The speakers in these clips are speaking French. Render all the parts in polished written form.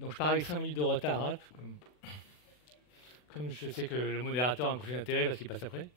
Donc je pars avec 5 minutes de retard, hein, comme je sais que le modérateur a un conflit d'intérêt parce qu'il passe après.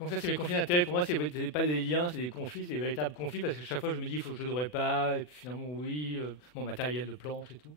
Donc ça c'est les conflits d'intérêt, pour moi c'est pas des liens, c'est des conflits, c'est des véritables conflits parce que chaque fois je me dis il faut que je ne devrais pas, et puis finalement oui, mon matériel de planche et tout.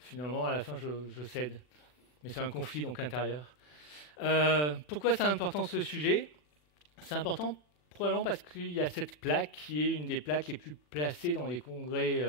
Finalement à la fin je cède. Mais c'est un conflit donc intérieur. Pourquoi c'est important ce sujet? C'est important probablement parce qu'il y a cette plaque qui est une des plaques les plus placées dans les congrès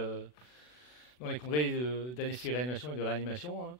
d'anesthésie-réanimation et de réanimation. Hein.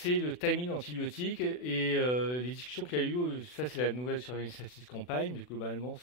C'est le timing antibiotique et les discussions qu'il y a eu, ça c'est la nouvelle sur les statistiques campagne, mais globalement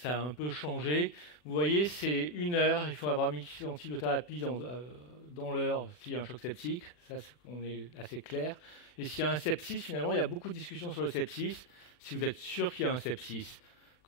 ça a un peu changé. Vous voyez, c'est 1 heure, il faut avoir mis l'antibiothérapie dans l'heure s'il y a un choc septique, ça on est assez clair. Et s'il y a un sepsis, finalement il y a beaucoup de discussions sur le sepsis. Si vous êtes sûr qu'il y a un sepsis,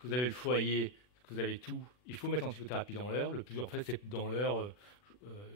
que vous avez le foyer, que vous avez tout, il faut mettre l'antibiothérapie dans l'heure. Le plus en fait c'est dans l'heure.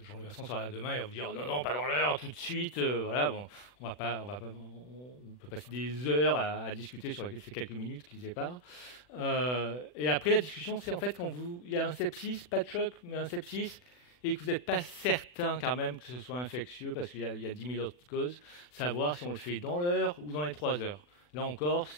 Jean-Louis sur la demain, il va vous dire non, non, pas dans l'heure, tout de suite. Voilà, bon, on peut passer des heures à discuter sur ces quelques minutes qui séparent. Et après, la discussion, c'est en fait quand il y a un sepsis, pas de choc, mais un sepsis, et que vous n'êtes pas certain quand même que ce soit infectieux, parce qu'il y a 10 000 autres causes, savoir si on le fait dans l'heure ou dans les 3 heures. Là encore,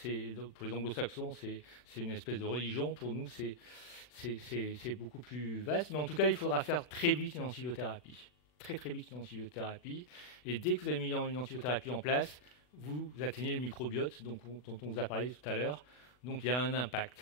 pour les anglo-saxons, c'est une espèce de religion. Pour nous, c'est beaucoup plus vaste, mais en tout cas, il faudra faire très vite une antibiothérapie. Très très vite une antibiothérapie. Et dès que vous avez mis une antibiothérapie en place, vous atteignez le microbiote dont on vous a parlé tout à l'heure. Donc il y a un impact.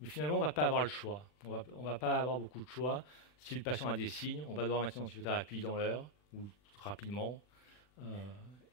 Mais finalement, on ne va pas avoir le choix. On va pas avoir beaucoup de choix. Si le patient a des signes, on va devoir mettre une antibiothérapie dans l'heure, ou rapidement.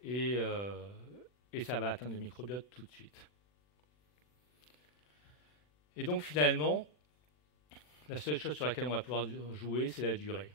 Et ça va atteindre le microbiote tout de suite. Et donc finalement, la seule chose sur laquelle on va pouvoir jouer, c'est la durée.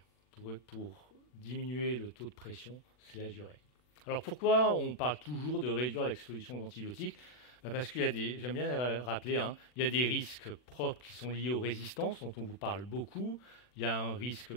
Pour diminuer le taux de pression, c'est la durée. Alors pourquoi on parle toujours de réduire l'exposition d'antibiotiques? Parce qu'il y a j'aime bien rappeler, hein, il y a des risques propres qui sont liés aux résistances, dont on vous parle beaucoup. Il y a un risque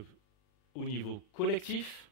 au niveau collectif,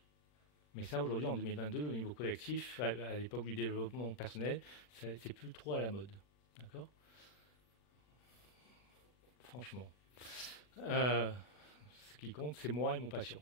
mais ça aujourd'hui en 2022, au niveau collectif, à l'époque du développement personnel, c'est plus trop à la mode. D'accord? Franchement. Ce qui compte, c'est moi et mon patient.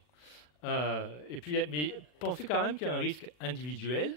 Et puis, mais pensez quand même qu'il y a un risque individuel,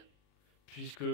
puisque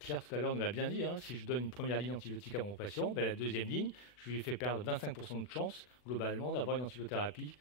Claire tout à l'heure nous l'a bien dit, hein, si je donne une première ligne antibiotique à mon patient, la deuxième ligne, je lui fais perdre 25% de chance globalement d'avoir une antibiothérapie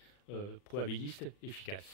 probabiliste efficace.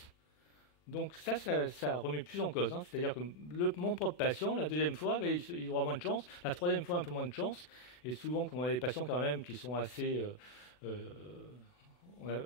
Donc ça remet plus en cause. Hein, c'est-à-dire que mon propre patient, la deuxième fois, il aura moins de chance, la troisième fois un peu moins de chance, et souvent quand on a des patients quand même qui sont assez...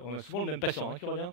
on a souvent le même patient hein, qui revient,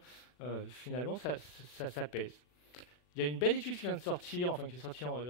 finalement ça pèse. Il y a une belle étude qui vient de sortir, qui est sortie en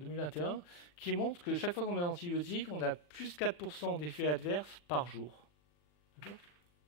2021, qui montre que chaque fois qu'on met un antibiotique, on a plus 4% d'effets adverses par jour.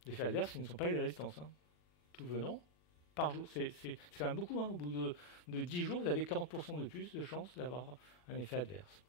D'effets adverses qui ne sont pas les résistances. Hein. Tout venant, par jour. C'est quand même beaucoup. Hein. Au bout de 10 jours, vous avez 40% de plus de chances d'avoir un effet adverse.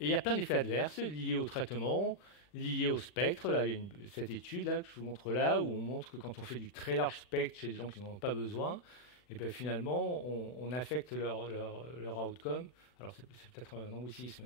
Et il y a plein d'effets adverses liés au traitement, liés au spectre. Là, il y a cette étude là, que je vous montre là, où on montre que quand on fait du très large spectre chez les gens qui n'en ont pas besoin, et bien finalement, on affecte leur outcome. Alors c'est peut-être un anglicisme.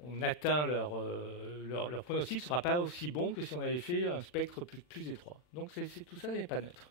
On atteint leur pronostic ne sera pas aussi bon que si on avait fait un spectre plus étroit. Donc tout ça n'est pas neutre.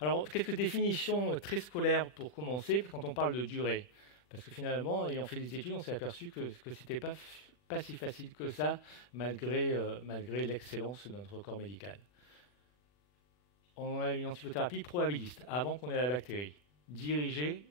Alors, quelques définitions très scolaires pour commencer, quand on parle de durée. Parce que finalement, ayant fait des études, on s'est aperçu que c'était pas si facile que ça, malgré l'excellence de notre corps médical. On a une antibiothérapie probabiliste, avant qu'on ait la bactérie. Dirigée,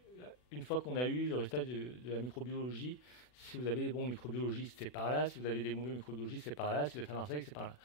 une fois qu'on a eu le résultat de la microbiologie, si vous avez des bons microbiologistes, c'est par là, si vous avez des mauvais microbiologistes, c'est par là, si vous êtes un insecte, c'est par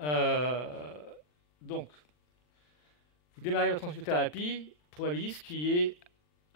là. Donc, vous démarrez votre antibiothérapie probabiliste qui est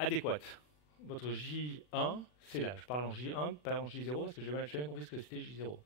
adéquate. Votre J1, c'est là. Je parle en J1, pas en J0, parce que je n'ai jamais compris ce que c'était J0.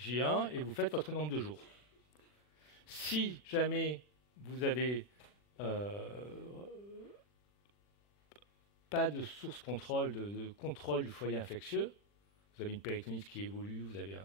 J1, et vous faites votre nombre de jours. Si jamais vous avez pas de source de contrôle du foyer infectieux, vous avez une péritonite qui évolue, vous avez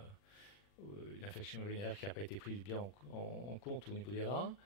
une infection urinaire qui n'a pas été prise bien en compte au niveau des reins,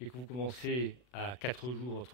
et que vous commencez à 4 jours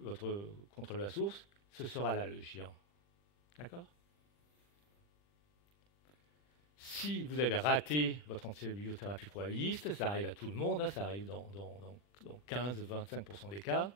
votre contrôle de la source, ce sera là le J1. D'accord? Si vous avez raté votre antibiothérapie probabiliste, ça arrive à tout le monde, hein, ça arrive dans 15-25% des cas,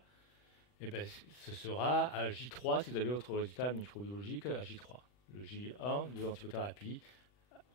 et ben, ce sera à J3 si vous avez votre résultat microbiologique à J3. Le J1 de l'antibiothérapie,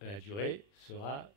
la durée sera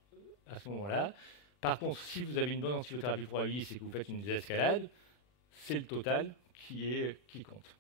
à ce moment-là. Par contre, si vous avez une bonne antibiothérapie probabiliste et que vous faites une désescalade, c'est le total qui compte.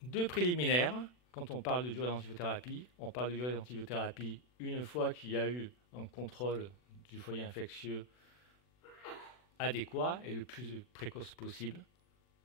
Deux préliminaires, quand on parle de durée d'antibiothérapie, on parle de durée d'antibiothérapie une fois qu'il y a eu un contrôle du foyer infectieux adéquat et le plus précoce possible.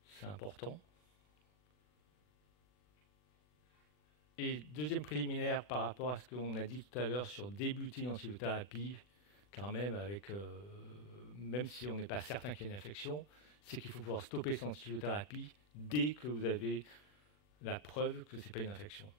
C'est important. Et deuxième préliminaire par rapport à ce qu'on a dit tout à l'heure sur débuter une antibiothérapie, quand même, même si on n'est pas certain qu'il y ait une infection, c'est qu'il faut pouvoir stopper son antibiothérapie dès que vous avez la preuve que ce n'est pas une infection.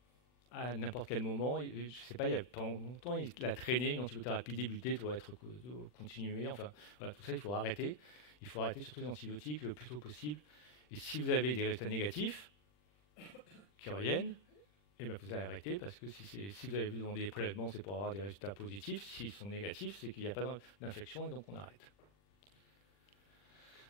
À n'importe quel moment, je ne sais pas, il y a pendant longtemps, il a traîné, une antibiothérapie débutée doit être continuée, enfin, voilà, tout ça, il faut arrêter. Il faut arrêter surtout les antibiotiques le plus tôt possible. Et si vous avez des résultats négatifs qui reviennent, et bien vous allez arrêter parce que si vous avez vu dans des prélèvements, c'est pour avoir des résultats positifs. S'ils sont négatifs, c'est qu'il n'y a pas d'infection et donc on arrête.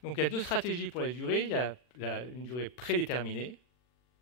Donc il y a deux stratégies pour la durée. Il y a une durée prédéterminée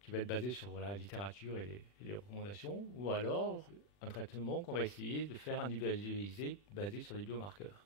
qui va être basée sur la littérature et les recommandations, ou alors un traitement qu'on va essayer de faire individualisé basé sur les biomarqueurs.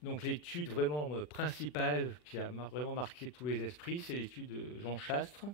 Donc l'étude vraiment principale qui a vraiment marqué tous les esprits, c'est l'étude de Jean Chastre,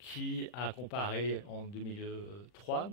qui a comparé en 2003,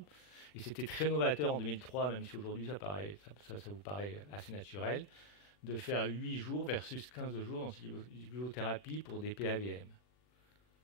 et c'était très novateur en 2003, même si aujourd'hui ça vous paraît assez naturel, de faire 8 jours versus 15 jours d'antibiothérapie pour des PAVM.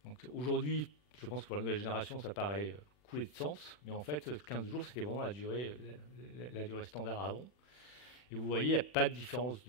Donc aujourd'hui, je pense que pour la nouvelle génération, ça paraît couler de sens, mais en fait, 15 jours, c'était vraiment la durée standard avant. Et vous voyez, il n'y a pas de différence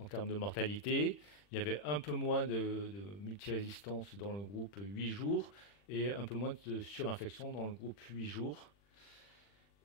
en termes de mortalité. Il y avait un peu moins de multirésistance dans le groupe 8 jours et un peu moins de surinfection dans le groupe 8 jours.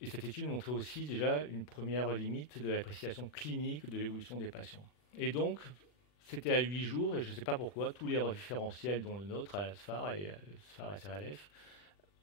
Et cette étude montrait aussi déjà une première limite de l'appréciation clinique de l'évolution des patients. Et donc, c'était à 8 jours, et je ne sais pas pourquoi, tous les référentiels, dont le nôtre, à la SFAR et SRLF,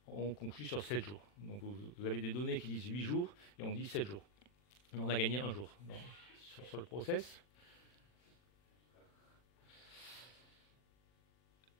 ont conclu sur 7 jours. Donc vous avez des données qui disent 8 jours, et on dit 7 jours. Mais on a gagné un jour sur le process.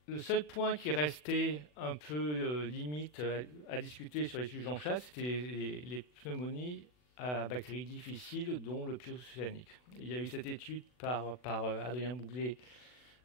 Le seul point qui restait un peu limite à discuter sur l'étude Jean Chastre, c'était les pneumonies à bactéries difficiles, dont le pyrocyanique. Il y a eu cette étude par Adrien Bouglet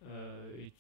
et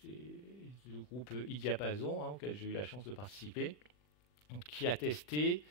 du groupe iDiapason, auquel j'ai eu la chance de participer, qui a testé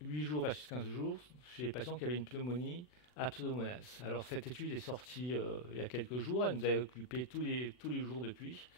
8 jours versus 15 jours chez les patients qui avaient une pneumonie à Pseudomonas. Alors cette étude est sortie il y a quelques jours, elle nous a occupé tous les jours depuis,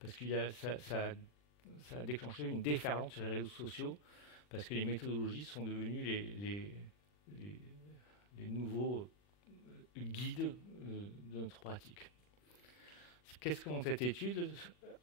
parce que ça a déclenché une déferlante sur les réseaux sociaux, parce que les méthodologies sont devenues les nouveaux guides de notre pratique. Qu'est-ce qu'on cette étude?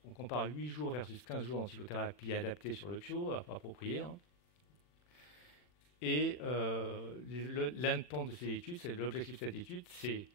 On compare 8 jours versus 15 jours d'antibiothérapie adaptée sur le PIO, approprié. Et l'endpoint de ces études, l'objectif de cette étude, c'est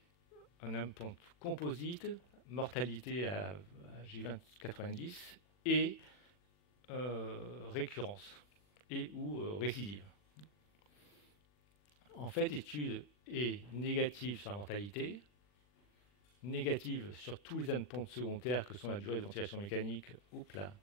un endpoint composite, mortalité à J20-90 et récurrence et ou récidive. En fait, l'étude est négative sur la mortalité, négative sur tous les endpoints secondaires que sont la durée de ventilation mécanique, la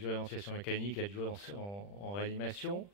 durée de ventilation mécanique, la durée en réanimation,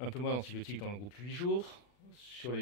un peu moins d'antibiotiques dans le groupe 8 jours, sur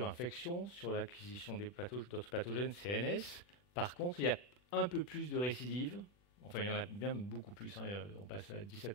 l'infection, sur l'acquisition d'autres pathogènes, CNS. Par contre, il y a un peu plus de récidives, enfin il y en a bien beaucoup plus, on passe à 17%.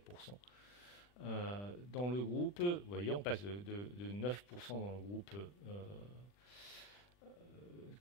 Dans le groupe, vous voyez, on passe de 9% dans le groupe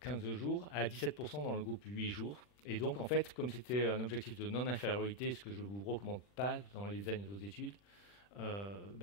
15 jours à 17% dans le groupe 8 jours. Et donc, en fait, comme c'était un objectif de non-infériorité, ce que je ne vous recommande pas dans les designs de vos études,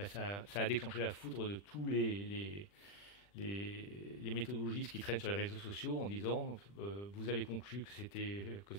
ça a déclenché la foudre de tous les méthodologistes qui traînent sur les réseaux sociaux en disant vous avez conclu que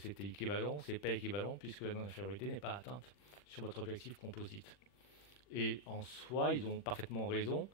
c'était équivalent, c'est pas équivalent puisque la non-infériorité n'est pas atteinte sur votre objectif composite. Et en soi, ils ont parfaitement raison.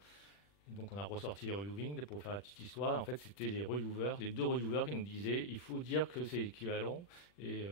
Donc on a ressorti les relouvings pour faire la petite histoire. En fait, c'était les relouvers, les deux relouvers qui nous disaient il faut dire que c'est équivalent. Et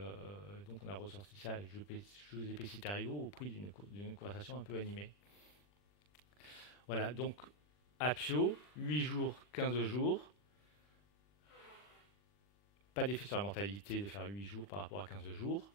donc on a ressorti ça avec Giuseppe Citario au prix d'une conversation un peu animée. Voilà, donc Appio, 8 jours, 15 jours. Pas d'effet sur la mentalité de faire 8 jours par rapport à 15 jours.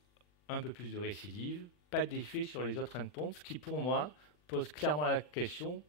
Un peu plus de récidive. Pas d'effet sur les autres endpoints, ce qui pour moi pose clairement la question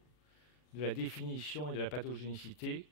de la définition et de la pathogénicité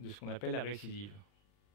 de ce qu'on appelle la récidive.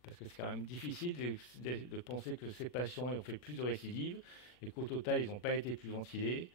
Parce que c'est quand même difficile de penser que ces patients ont fait plus de récidives et qu'au total, ils n'ont pas été plus ventilés,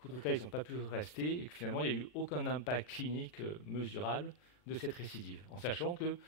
qu'au total, ils n'ont pas pu rester et que finalement, il n'y a eu aucun impact clinique mesurable de cette récidive. En sachant que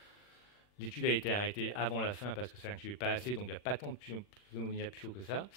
l'étude a été arrêtée avant la fin parce que ça n'incluait pas assez, donc il n'y a pas tant de pneumonie à pio que ça,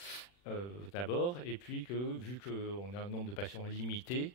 d'abord, et puis que vu qu'on a un nombre de patients limité,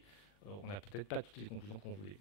on n'a peut-être pas toutes les conclusions qu'on voulait.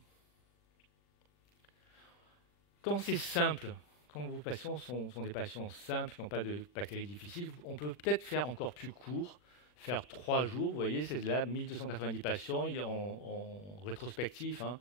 Quand c'est simple, quand vos patients sont des patients simples, qui n'ont pas de bactéries difficiles, on peut peut-être faire encore plus court, faire 3 jours. Vous voyez, c'est là 1290 patients en rétrospectif. Hein,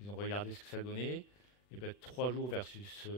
ils ont regardé ce que ça donnait. Et bien, 3 jours versus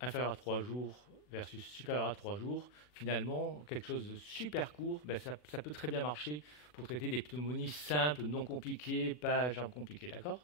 inférieur à 3 jours versus supérieur à 3 jours, finalement, quelque chose de super court, ben ça peut très bien marcher pour traiter des pneumonies simples, non compliquées, pas compliquées, d'accord?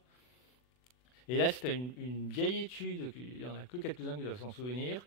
Et là, c'était une vieille étude, il n'y en a que quelques-uns qui doivent s'en souvenir,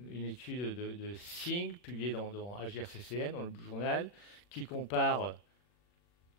une étude de Singh, publiée dans HGRCCN, dans le journal, qui compare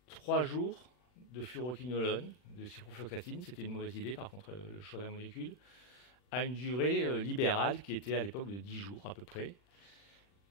3 jours de furoquinolone, de ciprofloxacine, c'était une mauvaise idée par contre le choix de la molécule, à une durée libérale qui était à l'époque de 10 jours à peu près.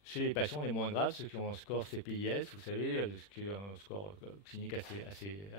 Chez les patients les moins graves, ceux qui ont un score CPIS, vous savez, ce qui est un score clinique assez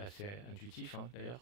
intuitif hein, d'ailleurs,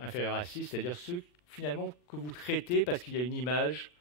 inférieur à 6, c'est-à-dire ceux finalement que vous traitez parce qu'il y a une image,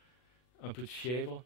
un peu de fièvre,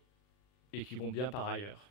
et qui vont bien par ailleurs.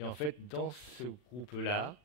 Et en fait, dans ce groupe-là,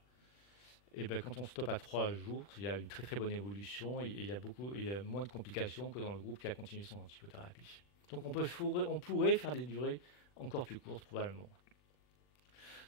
et ben, quand on stoppe à 3 jours, il y a une très très bonne évolution et il y a moins de complications que dans le groupe qui a continué son antibiothérapie. Donc on pourrait faire des durées encore plus courtes probablement.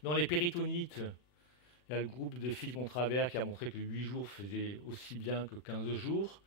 Dans les péritonites, il y a le groupe de Philippe Montravers qui a montré que 8 jours faisait aussi bien que 15 jours.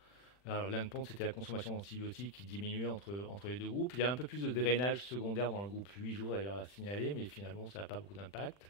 Alors l'endpoint, c'était la consommation d'antibiotiques qui diminuait entre les deux groupes. Il y a un peu plus de drainage secondaire dans le groupe 8 jours d'ailleurs à signaler, mais finalement ça n'a pas beaucoup d'impact.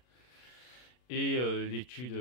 Et l'étude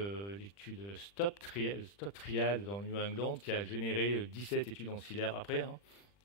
Stop Trial dans New England qui a généré 17 études ancillaires après, hein,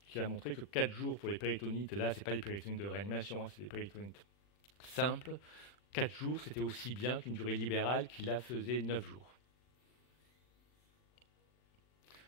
qui a montré que 4 jours pour les péritonites, là c'est pas les péritonites de réanimation, hein, c'est des péritonites simples, 4 jours c'était aussi bien qu'une durée libérale qui la faisait 9 jours.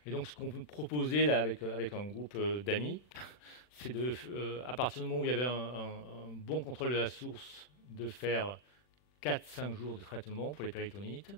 Et donc ce qu'on proposait là avec un groupe d'amis, c'est à partir du moment où il y avait un bon contrôle de la source, de faire 4-5 jours de traitement pour les péritonites,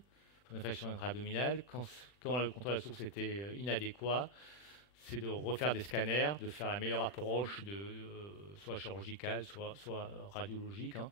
pour une infection intra-abdominale. Quand le contrôle de la source était inadéquat, c'est de refaire des scanners, de faire la meilleure approche, soit chirurgicale, soit radiologique, hein,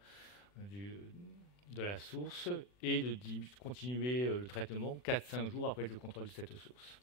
de la source, et de continuer le traitement 4-5 jours après le contrôle de cette source.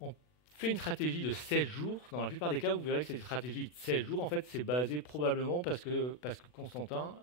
On fait une stratégie de 7 jours. Dans la plupart des cas, vous verrez que cette stratégie de 7 jours, en fait, c'est basé probablement parce que Constantin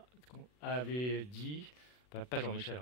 avait dit, pas Jean-Michel,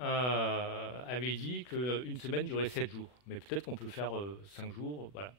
hein, avait dit qu'une semaine durait 7 jours. Mais peut-être qu'on peut faire 5 jours, voilà.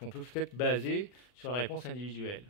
On peut peut-être baser sur la réponse individuelle.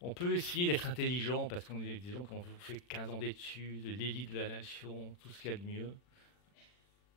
On peut essayer d'être intelligent parce qu'on est des gens qui ont fait 15 ans d'études, l'élite de la nation, tout ce qu'il y a de mieux,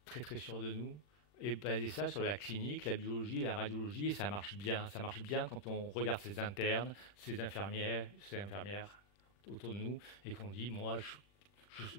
très très sûr de nous. Et baser ça sur la clinique, la biologie, la radiologie, et ça marche bien. Ça marche bien quand on regarde ses internes, ses infirmières autour de nous, et qu'on dit, moi,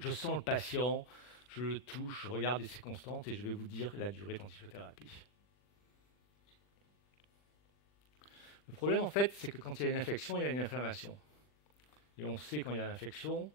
je sens le patient, je le touche, je regarde ses constantes, et je vais vous dire la durée d'antibiothérapie. Le problème, en fait, c'est que quand il y a une infection, il y a une inflammation. Et on sait quand il y a une infection,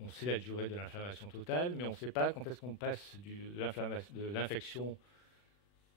on sait la durée de l'inflammation totale, mais on ne sait pas quand est-ce qu'on passe de l'infection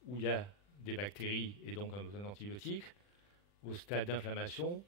où il y a des bactéries et donc un besoin d'antibiotiques, au stade d'inflammation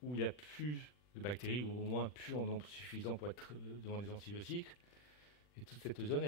où il n'y a plus de bactéries ou au moins plus en nombre suffisant pour être devant des antibiotiques. Et toute cette zone,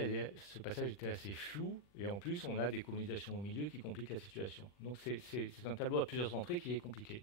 ce passage était assez flou et en plus on a des colonisations au milieu qui compliquent la situation. Donc c'est un tableau à plusieurs entrées qui est compliqué.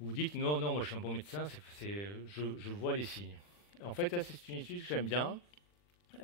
Vous vous dites non, moi je suis un bon médecin, je vois les signes. En fait, c'est une étude que j'aime bien.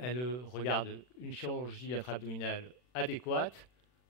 elle regarde une chirurgie intra-abdominale adéquate,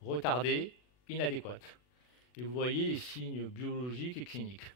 retardée, inadéquate. Et vous voyez les signes biologiques et cliniques.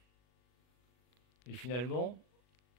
Et finalement,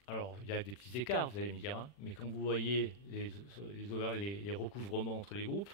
alors il y a des petits écarts, vous allez me dire, hein, mais quand vous voyez les recouvrements entre les groupes,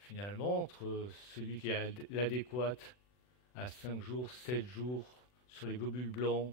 finalement, entre celui qui a l'adéquate à 5 jours, 7 jours, sur les globules blancs,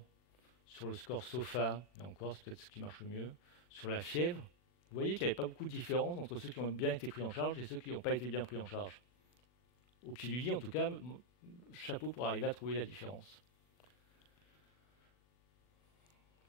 sur le score SOFA, et encore c'est peut-être ce qui marche le mieux, sur la fièvre, vous voyez qu'il n'y avait pas beaucoup de différence entre ceux qui ont bien été pris en charge et ceux qui n'ont pas été bien pris en charge. Au piluli, en tout cas, chapeau pour arriver à trouver la différence.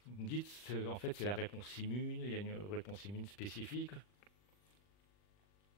Vous me dites, en fait, c'est la réponse immune, il y a une réponse immune spécifique.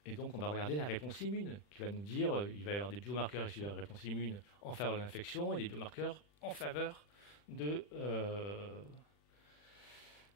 Et donc, on va regarder la réponse immune, qui va nous dire, il va y avoir des biomarqueurs issus de la réponse immune en faveur de l'infection et des biomarqueurs en faveur de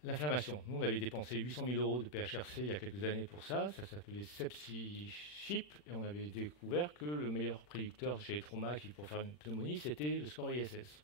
l'inflammation. Nous, on avait dépensé 800 000 euros de PHRC il y a quelques années pour ça, ça s'appelait Sepsichip, et on avait découvert que le meilleur prédicteur chez les traumas pour faire une pneumonie, c'était le score ISS.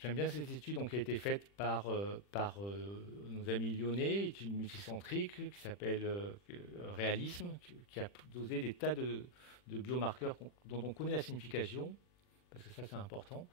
J'aime bien cette étude donc, qui a été faite par nos amis lyonnais, étude multicentrique qui s'appelle Réalisme, qui a dosé des tas de biomarqueurs dont on connaît la signification, parce que ça c'est important,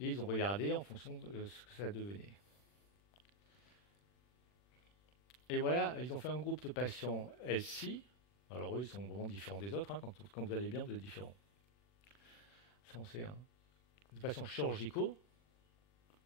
et ils ont regardé en fonction de ce que ça devenait. Et voilà, ils ont fait un groupe de patients LC, alors eux ils sont vraiment différents des autres, hein, quand vous allez bien vous êtes différents. Ça on sait, hein. De patients chirurgicaux.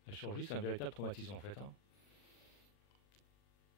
La chirurgie, c'est un véritable traumatisme en fait. Hein.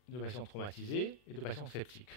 De patients traumatisés et de patients septiques.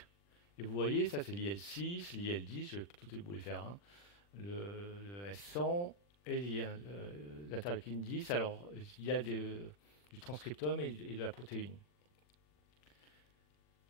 Et vous voyez, ça c'est l'IL6, l'IL10, je vais tout vous les faire. Hein. Le S100 et l'interleukine 10. Alors, il y a du transcriptome et de la protéine.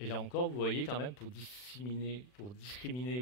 Et là encore, vous voyez quand même, pour discriminer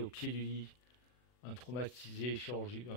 au pied du lit un traumatisé chirurgical,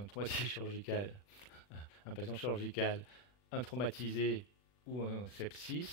un patient chirurgical, un traumatisé ou un sepsis,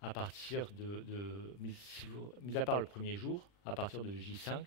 à partir mis à part le premier jour, à partir de J5,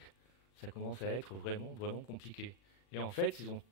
ça commence à être vraiment, vraiment compliqué. Et en fait, ils ont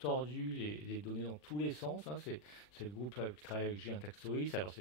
tordu les données dans tous les sens. Hein. C'est le groupe qui travaille avec Julien Taxoïs, alors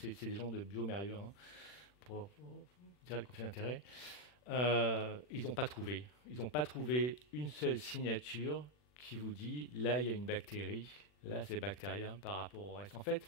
c'est des gens de Biomérieux, hein, pour dire le conflit d'intérêt. Ils n'ont pas trouvé. Ils n'ont pas trouvé une seule signature qui vous dit, là, il y a une bactérie. Là, c'est bactérien par rapport au reste. En fait,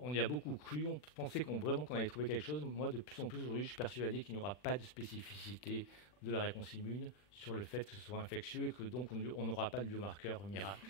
on y a beaucoup cru, on pensait qu'on allait trouver quelque chose. Moi, de plus en plus, aujourd'hui, je suis persuadé qu'il n'y aura pas de spécificité de la réponse immune sur le fait que ce soit infectieux et que donc on n'aura pas de biomarqueur miracle.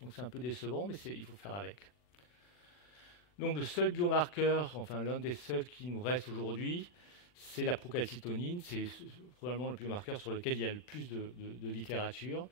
Donc c'est un peu décevant, mais il faut faire avec. Donc le seul biomarqueur, enfin l'un des seuls qui nous reste aujourd'hui, c'est la procalcitonine. C'est probablement le biomarqueur sur lequel il y a le plus de littérature,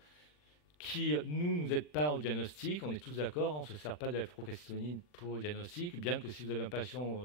qui nous aide pas au diagnostic. On est tous d'accord, on ne se sert pas de la procalcitonine pour le diagnostic, bien que si vous avez un patient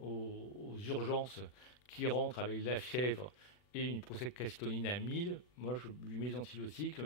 aux urgences qui rentre avec de la fièvre et une procalcitonine à 1000, moi je lui mets des antibiotiques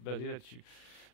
basés là-dessus.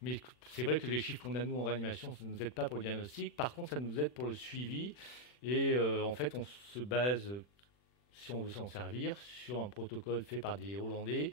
Mais c'est vrai que les chiffres qu'on a nous en réanimation, ça ne nous aide pas pour le diagnostic, par contre ça nous aide pour le suivi, et en fait on se base, si on veut s'en servir, sur un protocole fait par des Hollandais,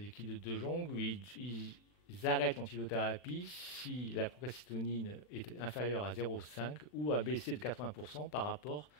l'équipe de De Jong, où ils arrêtent l'antibiothérapie si la procalcitonine est inférieure à 0,5 ou a baissé de 80% par rapport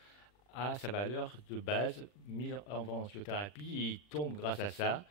à sa valeur de base mise avant l'antibiothérapie, et ils tombent grâce à ça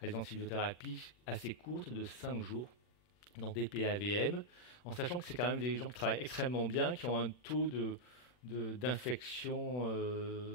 à des antibiothérapies assez courtes de 5 jours dans des PAVM, en sachant que c'est quand même des gens qui travaillent extrêmement bien, qui ont un taux d'infection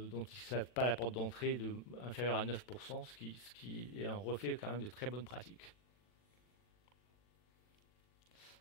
dont ils ne savent pas la porte d'entrée inférieur à 9%, ce qui est un reflet quand même de très bonnes pratiques.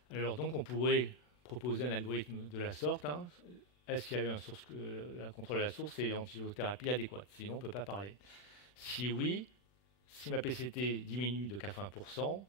Alors donc on pourrait proposer un algorithme de la sorte. Hein. Est-ce qu'il y a eu un contrôle de la source et antibiothérapie adéquate? Sinon on ne peut pas parler. Si oui, si ma PCT diminue de 80%,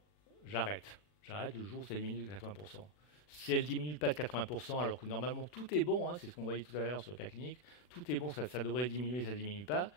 j'arrête. J'arrête le jour où ça diminue de 80%. Si elle ne diminue pas de 80%, alors que normalement tout est bon, hein, c'est ce qu'on voyait tout à l'heure sur le cas clinique, tout est bon, ça devrait diminuer, ça ne diminue pas,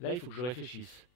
là il faut que je réfléchisse.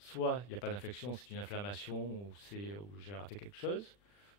Soit il n'y a pas d'infection, c'est une inflammation ou j'ai raté quelque chose,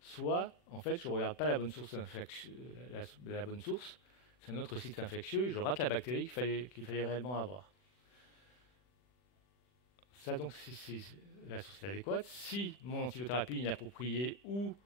soit en fait je ne regarde pas la bonne source la bonne source, c'est notre site infectieux, et je rate la bactérie qu'il fallait réellement avoir. Ça donc c'est la source adéquate. Si mon antibiothérapie est inappropriée ou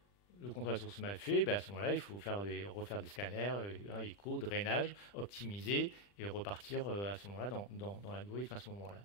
le contrôle de source mal fait, à ce moment-là, il faut refaire des scanners, écho, drainage, optimiser et repartir à ce moment-là dans la nourriture à ce moment-là.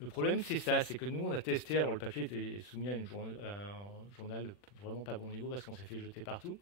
Le problème, c'est ça, c'est que nous, on a testé, alors le papier était soumis à un journal vraiment pas bon niveau parce qu'on s'est fait jeter partout,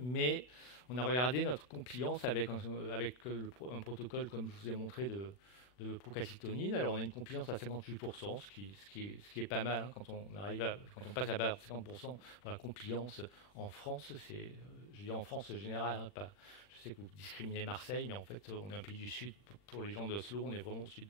mais on a regardé notre compliance avec un protocole, comme je vous ai montré, de procalcitonin. Alors on a une compliance à 58%, ce qui est pas mal, hein, quand on passe à bas de 50% dans la compliance en France, je dis en France général, hein, pas, je sais que vous discriminez Marseille, mais en fait on est un pays du Sud, pour les gens de Oslo, on est vraiment au Sud.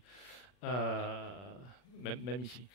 Même ici.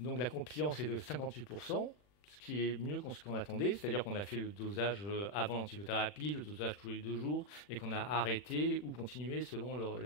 Donc la compliance est de 58%, ce qui est mieux que ce qu'on attendait, c'est-à-dire qu'on a fait le dosage avant l'antibiothérapie, le dosage tous les 2 jours, et qu'on a arrêté ou continué selon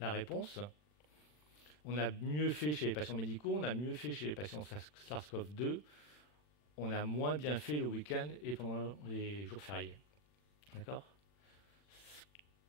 la réponse. On a mieux fait chez les patients médicaux, on a mieux fait chez les patients SARS-CoV-2, on a moins bien fait le week-end et pendant les jours fériés. D'accord ?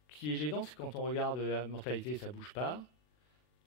Ce qui est gênant, c'est quand on regarde la mortalité, ça ne bouge pas.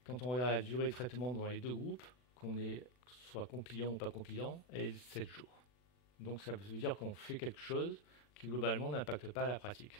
Quand on regarde la durée de traitement dans les 2 groupes, qu'on est soit compliant ou pas compliant, elle est de 7 jours. Donc ça veut dire qu'on fait quelque chose qui globalement n'impacte pas la pratique.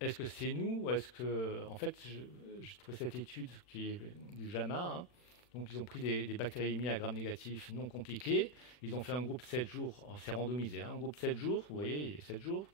Est-ce que c'est nous ou est-ce que... En fait, je trouve cette étude qui est du JAMA, hein, donc ils ont pris des bactériémies à gram négatif non compliquées, ils ont fait un groupe 7 jours, c'est randomisé, hein, un groupe 7 jours, vous voyez, 7 jours,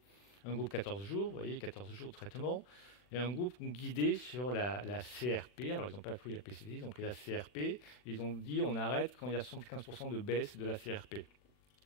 un groupe 14 jours, vous voyez, 14 jours de traitement, et un groupe guidé sur la CRP. Alors ils n'ont pas pris la PCD, ils ont pris la CRP, ils ont dit on arrête quand il y a 75% de baisse de la CRP.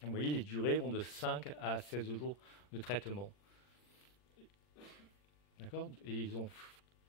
Vous voyez, les durées vont de 5 à 16 jours de traitement. D'accord ? Et ils ont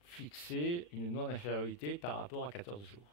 fixé une non-infériorité par rapport à 14 jours.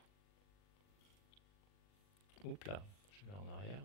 Oups là, je vais en arrière.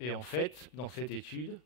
Et en fait, dans cette étude,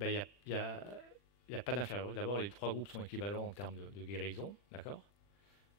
il n'y a pas d'infériorité. D'abord, les 3 groupes sont équivalents en termes de guérison, d'accord ?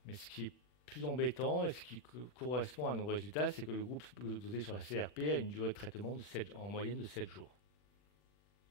Mais ce qui est plus embêtant et ce qui correspond à nos résultats, c'est que le groupe dosé sur la CRP a une durée de traitement en moyenne de 7 jours.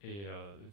Et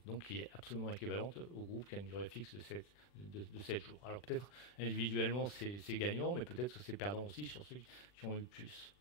donc qui est absolument équivalente au groupe qui a une durée fixe de 7 jours. Alors peut-être individuellement c'est gagnant, mais peut-être que c'est perdant aussi sur ceux qui ont eu plus.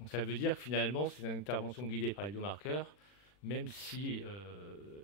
Donc ça veut dire que finalement c'est une intervention guidée par les biomarqueurs, même si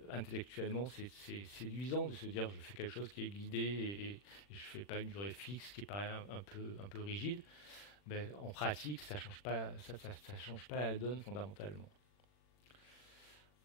intellectuellement c'est séduisant de se dire je fais quelque chose qui est guidé et je ne fais pas une durée fixe qui paraît un peu rigide, en pratique ça change pas la donne fondamentalement.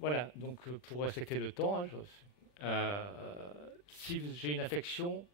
Voilà, donc pour respecter le temps, si j'ai une infection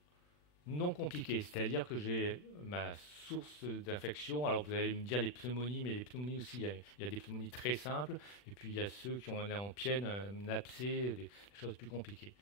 non compliquée, c'est-à-dire que j'ai ma source d'infection, alors vous allez me dire les pneumonies, mais les pneumonies aussi, il y a des pneumonies très simples, et puis il y a ceux qui ont un ampienne, un abcès, des choses plus compliquées.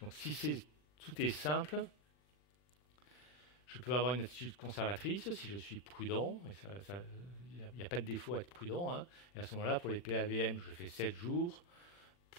Donc si tout est simple, je peux avoir une attitude conservatrice si je suis prudent, il n'y a pas de défaut à être prudent, hein. Et à ce moment-là, pour les PAVM, je fais 7 jours,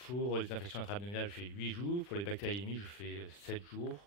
pour les infections intra-abdominales, je fais 8 jours, pour les bactériémies, je fais 7 jours,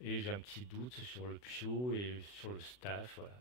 et j'ai un petit doute sur le PIO et sur le staph. Voilà.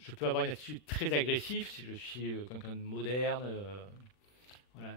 Je peux avoir une attitude très agressive si je suis quelqu'un de moderne, voilà,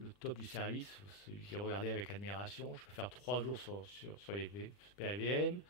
le top du service, celui qui est regardé avec admiration. Je peux faire 3 jours sur les PAVM,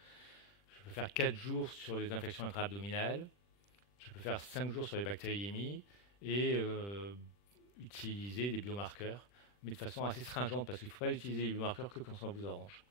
je peux faire 4 jours sur les infections intra-abdominales, je peux faire 5 jours sur les bactériémies et utiliser des biomarqueurs, mais de façon assez stringente, parce qu'il ne faut pas utiliser les biomarqueurs que quand ça vous arrange.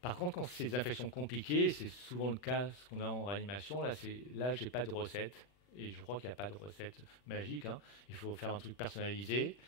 Par contre, quand c'est des infections compliquées, c'est souvent le cas, ce qu'on a en réanimation, là je n'ai pas de recette, et je crois qu'il n'y a pas de recette magique, hein. Il faut faire un truc personnalisé,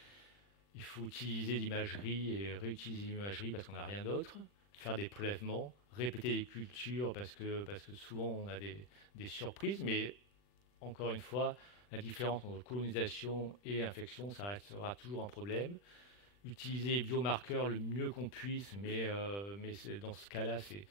il faut utiliser l'imagerie et réutiliser l'imagerie parce qu'on n'a rien d'autre, faire des prélèvements, répéter les cultures parce que souvent on a des surprises, mais encore une fois, la différence entre colonisation et infection, ça restera toujours un problème. Utiliser les biomarqueurs le mieux qu'on puisse, mais dans ce cas-là, c'est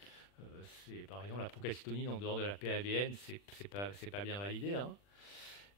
par exemple la procalcitonine en dehors de la PAVN, c'est pas bien validé, hein.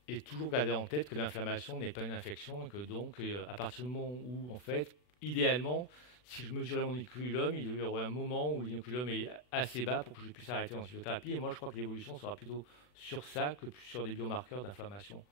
Et toujours garder en tête que l'inflammation n'est pas une infection, et que donc à partir du moment où, en fait, idéalement, si je mesurais mon inoculum, il y aurait un moment où l'inoculum est assez bas pour que je puisse arrêter l'antibiothérapie. Et moi, je crois que l'évolution sera plutôt sur ça que sur des biomarqueurs d'inflammation.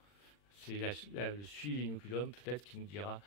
C'est le suivi de l'inoculum peut-être qui nous dira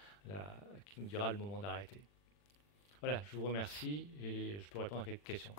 le moment d'arrêter. Voilà, je vous remercie et je peux répondre à quelques questions.